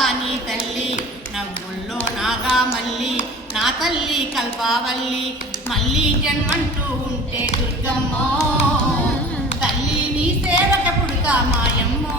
చక్కాని తల్లి నవ్వుల్లో నాగా మల్లి నా తల్లి కల్పావల్లి మళ్ళీ జన్మంటూ ఉంటే దుర్గమ్మో తల్లి నీ సేవక పుడతా మాయమ్మో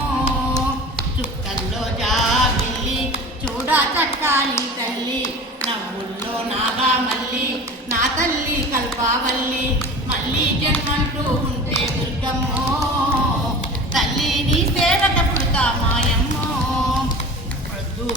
చుక్కల్లో జాబిల్లి చూడా చక్కాని తల్లి నవ్వుల్లో నాగా మల్లి నా తల్లి కల్పావల్లి మళ్ళీ జన్మంటూ ఉంటే దుర్గమ్మో తల్లి నీ సేవక పుడతా మాయమ్మో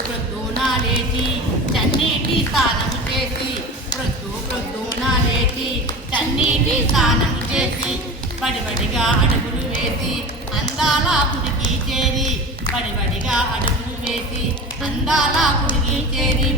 ప్రొద్దున లేచి చన్నీటి స్నానము చేసి ప్రొద్దున లేచి చన్నీటి స్నానము చేసి బడిబడిగా అడుగులు వేసి అందాల గుడికి చేరి బడిబడిగా అడుగులు వేసి అందాల గుడికి చేరి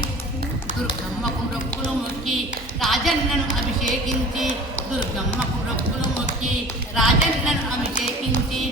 దుర్గమ్మకు రొక్కులు మొక్కి రాజన్నను అభిషేకించి దుర్గమ్మకు రొక్కులు మొక్కి రాజన్నను అభిషేకించి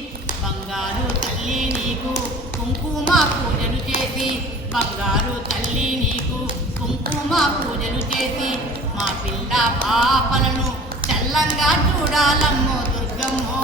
బంగారు తల్లి నీకు కుంకుమ పూజలు చేసి బంగారు తల్లి నీకు కుంకుమ పూజలు చేసి మా పిల్ల పాపలను చల్లంగా చూడాలమ్మో దుర్గమ్మో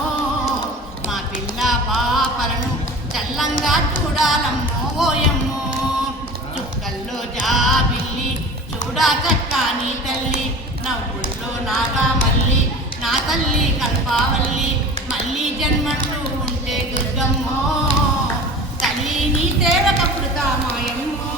మా పిల్ల పాపలను చల్లంగా చూడాలమ్మో ఓయమ్మో చుక్కల్లో జాబిల్లి చూడా చక్కాని తల్లి నవ్వుల్లో నాగా మల్లి నా తల్లి కల్పావల్లి మళ్ళీ జన్మంటూ ఉంటే దుర్గమ్మో తల్లి నీ సేవక పుడతా మాయమ్మో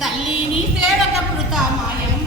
తల్లి నీ సేవక పుడతా మాయమ్మో